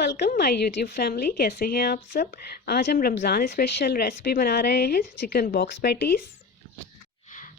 Welcome my YouTube family. कैसे हैं आप सब। आज हम रमज़ान स्पेशल रेसिपी बना रहे हैं, चिकन बॉक्स पैटीज़।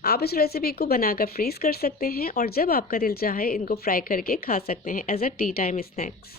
आप इस रेसिपी को बनाकर फ्रीज़ कर सकते हैं और जब आपका दिल चाहे इनको फ्राई करके खा सकते हैं as a tea time snacks.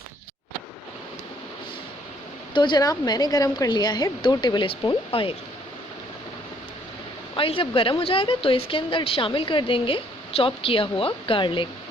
तो जनाब, मैंने गरम कर लिया है 2 टेबल स्पून ऑयल। ऑयल जब गर्म हो जाएगा तो इसके अंदर शामिल कर देंगे चॉप किया हुआ गार्लिक।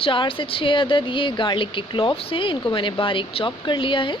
4 से 6 अदद ये गार्लिक के क्लॉव्स हैं, इनको मैंने बारीक चॉप कर लिया है।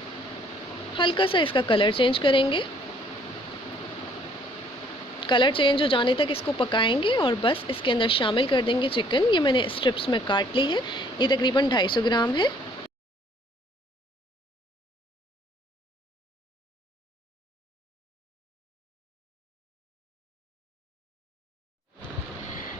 हल्का सा इसका कलर चेंज करेंगे। कलर चेंज हो जाने तक इसको पकाएंगे और बस इसके अंदर शामिल कर देंगे चिकन। ये मैंने स्ट्रिप्स में काट ली है, ये तकरीबन 250 ग्राम है।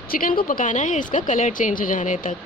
चिकन को पकाना है इसका कलर चेंज हो जाने तक।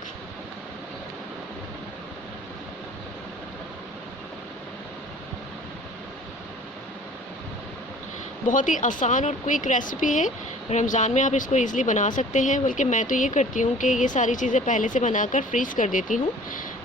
बहुत ही आसान और क्विक रेसिपी है। रमज़ान में आप इसको ईज़िली बना सकते हैं, बल्कि मैं तो ये करती हूँ कि ये सारी चीज़ें पहले से बनाकर फ्रीज़ कर देती हूँ।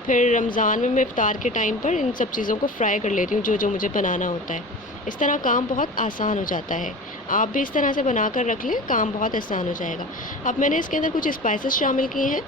फिर रमज़ान में मैं इफ्तार के टाइम पर इन सब चीज़ों को फ्राई कर लेती हूँ जो जो मुझे बनाना होता है। इस तरह काम बहुत आसान हो जाता है। आप भी इस तरह से बना कर रख लें, काम बहुत आसान हो जाएगा। अब मैंने इसके अंदर कुछ स्पाइसेस शामिल किए हैं।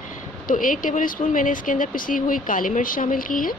तो 1 टेबल स्पून मैंने इसके अंदर पिसी हुई काली मिर्च शामिल की है।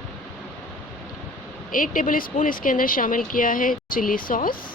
1 टेबल स्पून इसके अंदर शामिल किया है चिली सॉस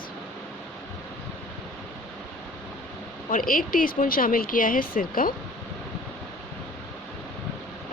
और 1 टीस्पून शामिल किया है सिरका।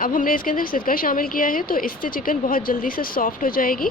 अब हमने इसके अंदर सिरका शामिल किया है तो इससे चिकन बहुत जल्दी से सॉफ्ट हो जाएगी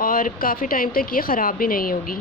और काफ़ी टाइम तक ये ख़राब भी नहीं होगी।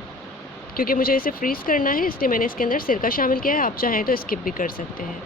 क्योंकि मुझे इसे फ्रीज़ करना है इसलिए मैंने इसके अंदर सिरका शामिल किया है। आप चाहें तो स्किप भी कर सकते हैं।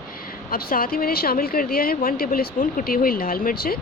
अब साथ ही मैंने शामिल कर दिया है 1 टेबल स्पून कुटी हुई लाल मिर्चें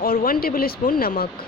और 1 टेबल स्पून नमक।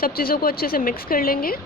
सब चीज़ों को अच्छे से मिक्स कर लेंगे।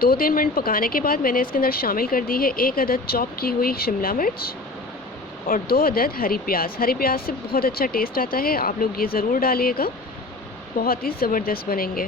दो 3 मिनट पकाने के बाद मैंने इसके अंदर शामिल कर दी है 1 अदद चॉप की हुई शिमला मिर्च और 2 अदद हरी प्याज। हरी प्याज से बहुत अच्छा टेस्ट आता है, आप लोग ये ज़रूर डालिएगा, बहुत ही ज़बरदस्त बनेंगे।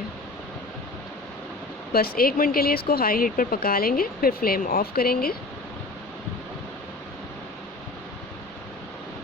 बस 1 मिनट के लिए इसको हाई हीट पर पका लेंगे, फिर फ्लेम ऑफ करेंगे।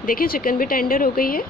देखिए चिकन भी टेंडर हो गई है।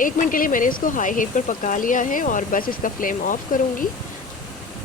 1 मिनट के लिए मैंने इसको हाई हीट पर पका लिया है और बस इसका फ्लेम ऑफ करूँगी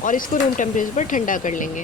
और इसको रूम टेम्परेचर पर ठंडा कर लेंगे।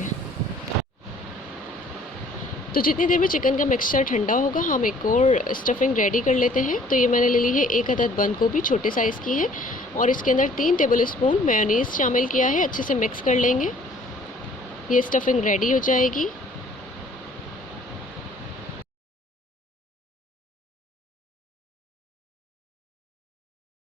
तो जितनी देर में चिकन का मिक्सचर ठंडा होगा हम एक और स्टफिंग रेडी कर लेते हैं। तो ये मैंने ले ली है 1 अदद बंद गोभी, छोटे साइज़ की है, और इसके अंदर 3 टेबल स्पून मेयोनीज़ शामिल किया है। अच्छे से मिक्स कर लेंगे, ये स्टफिंग रेडी हो जाएगी।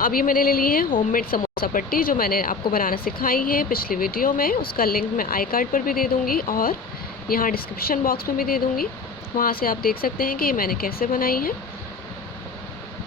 अब ये मैंने ले ली है होममेड समोसा पट्टी, जो मैंने आपको बनाना सिखाई है पिछली वीडियो में। उसका लिंक मैं आई कार्ड पर भी दे दूँगी और यहाँ डिस्क्रिप्शन बॉक्स में भी दे दूँगी, वहाँ से आप देख सकते हैं कि ये मैंने कैसे बनाई है।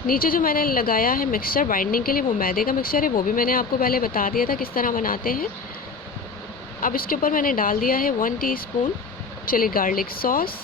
नीचे जो मैंने लगाया है मिक्सचर बाइंडिंग के लिए, वो मैदे का मिक्सचर है, वो भी मैंने आपको पहले बता दिया था किस तरह बनाते हैं। अब इसके ऊपर मैंने डाल दिया है 1 teaspoon chili garlic sauce,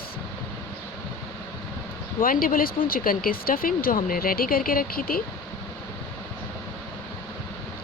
1 tablespoon chicken की स्टफिंग जो हमने रेडी करके रखी थी,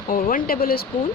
और 1 टेबल स्पून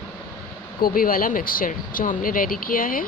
गोभी वाला मिक्सचर जो हमने रेडी किया है।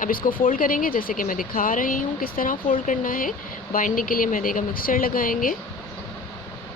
अब इसको फोल्ड करेंगे जैसे कि मैं दिखा रही हूँ किस तरह फोल्ड करना है। बाइंडिंग के लिए मैदे का मिक्सचर लगाएंगे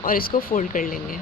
और इसको फोल्ड कर लेंगे।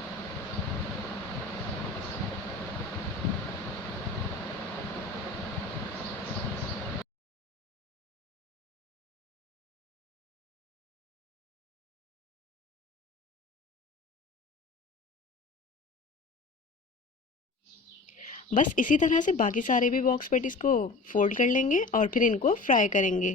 बस इसी तरह से बाकी सारे भी बॉक्स पैटीज़ को फोल्ड कर लेंगे और फिर इनको फ्राई करेंगे।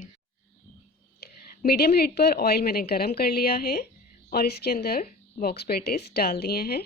मीडियम हीट पर ऑयल मैंने गरम कर लिया है और इसके अंदर बॉक्स पैटीज़ डाल दिए हैं।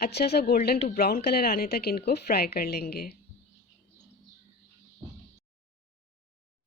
अच्छा सा गोल्डन टू ब्राउन कलर आने तक इनको फ्राई कर लेंगे।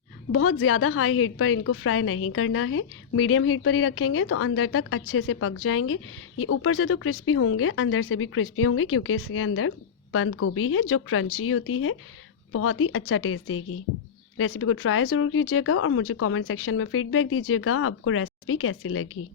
बहुत ज़्यादा हाई हीट पर इनको फ्राई नहीं करना है, मीडियम हीट पर ही रखेंगे तो अंदर तक अच्छे से पक जाएंगे। ये ऊपर से तो क्रिस्पी होंगे, अंदर से भी क्रिस्पी होंगे, क्योंकि इसके अंदर बंद गोभी है जो क्रंची होती है, बहुत ही अच्छा टेस्ट देगी। रेसिपी को ट्राई ज़रूर कीजिएगा और मुझे कमेंट सेक्शन में फ़ीडबैक दीजिएगा आपको रेसिपी कैसी लगी।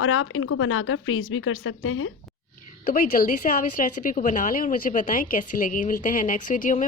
और आप इनको बनाकर फ्रीज़ भी कर सकते हैं। तो भाई जल्दी से आप इस रेसिपी को बना लें और मुझे बताएं कैसी लगी। मिलते हैं नेक्स्ट वीडियो में।